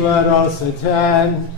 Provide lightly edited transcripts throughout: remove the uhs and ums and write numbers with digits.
let us attend.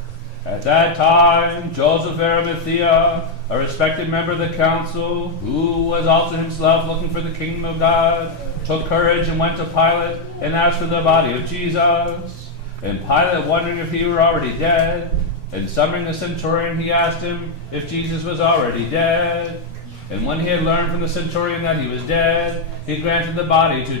At that time, Joseph of Arimathea, a respected member of the council, who was also himself looking for the kingdom of God, took courage and went to Pilate and asked for the body of Jesus. And Pilate, wondering if he were already dead, and summoning the centurion, he asked him if Jesus was already dead. And when he had learned from the centurion that he was dead, he granted the body to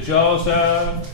Joseph.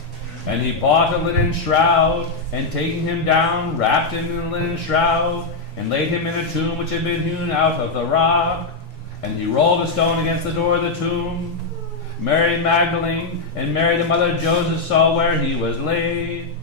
And he bought a linen shroud, and taking him down, wrapped him in a linen shroud, and laid him in a tomb which had been hewn out of the rock. And he rolled a stone against the door of the tomb. Mary Magdalene and Mary the mother of Joseph saw where he was laid.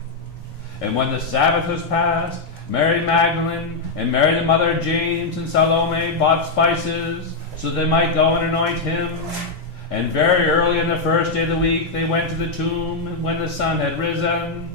And when the Sabbath was past, Mary Magdalene and Mary the mother of James and Salome bought spices, so they might go and anoint him. And very early on the first day of the week they went to the tomb when the sun had risen.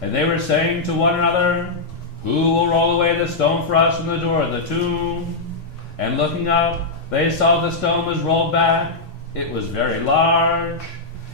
And they were saying to one another, "Who will roll away the stone for us from the door of the tomb?" And looking up, they saw the stone was rolled back. It was very large.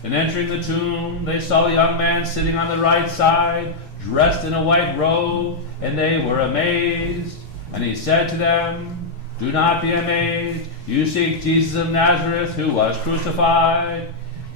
And entering the tomb, they saw the young man sitting on the right side, dressed in a white robe, and they were amazed. And he said to them, "Do not be amazed. You seek Jesus of Nazareth, who was crucified.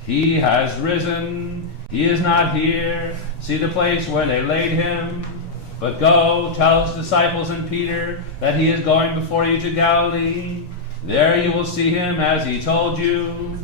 He has risen. He is not here. See the place where they laid him. But go, tell his disciples and Peter that he is going before you to Galilee. There you will see him as he told you."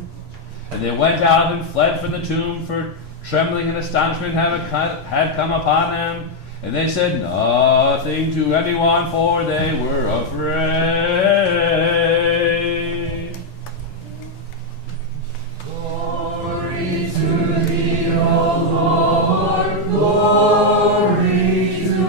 And they went out and fled from the tomb, for trembling and astonishment had come upon them. And they said nothing to anyone, for they were afraid. Glory to thee, O Lord, glory to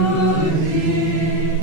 thee.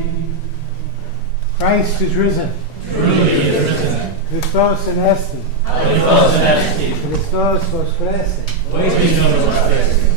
Christ is risen. Truly is risen. Christos anesti. Christos anesti. Christos voskrese. Christos voskrese.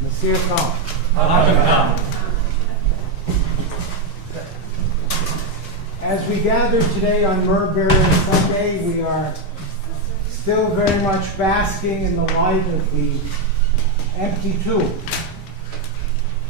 Messiah come. Come. As we gather today on Myrrh-bearing Sunday, we are still very much basking in the light of the empty tomb.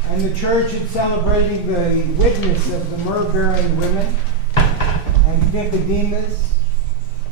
And the church is celebrating the witness of the myrrh-bearing women, and Nicodemus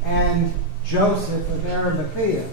and Joseph of Arimathea,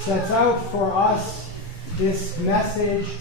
sets out for us this message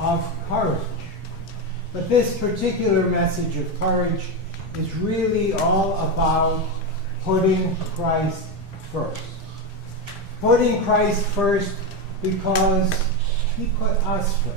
of courage. But this particular message of courage is really all about putting Christ first. Putting Christ first because he put us first.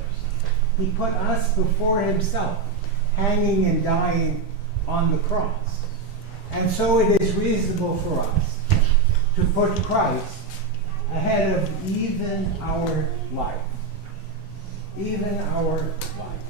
He put us before himself, hanging and dying on the cross. And so it is reasonable for us to put Christ ahead of even our life. Even our life.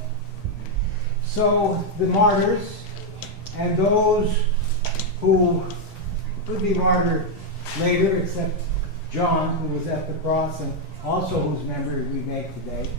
So the martyrs and those who would be martyred later, except John, who was at the cross and also whose memory we make today,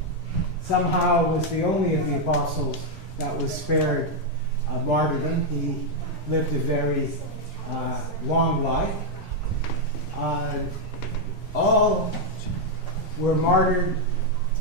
somehow was the only of the apostles that was spared martyrdom. He lived a very long life. All were martyred,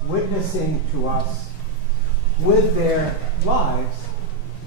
witnessing to us with their lives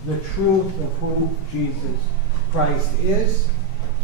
the truth of who Jesus Christ is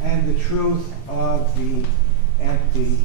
and the truth of the empty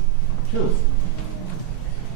tomb.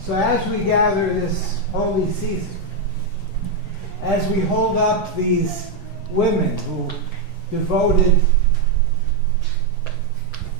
So as we gather this holy season, as we hold up these women who devoted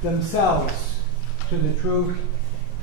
themselves to the truth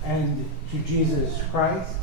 and to Jesus Christ,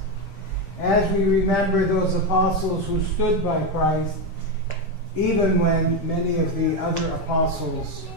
as we remember those apostles who stood by Christ, even when many of the other apostles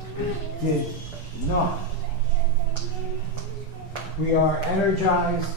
did not, we are energized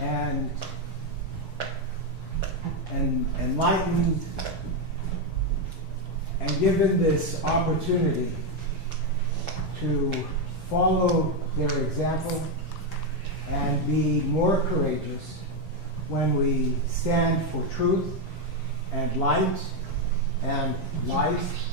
and enlightened and given this opportunity to follow their example and be more courageous when we stand for truth and light and life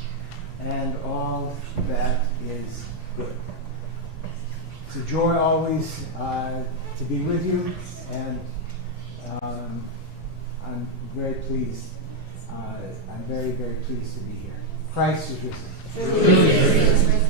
and all that is good. It's a joy always to be with you, and very pleased. I'm very, very pleased to be here. Christ is risen. Truly is risen.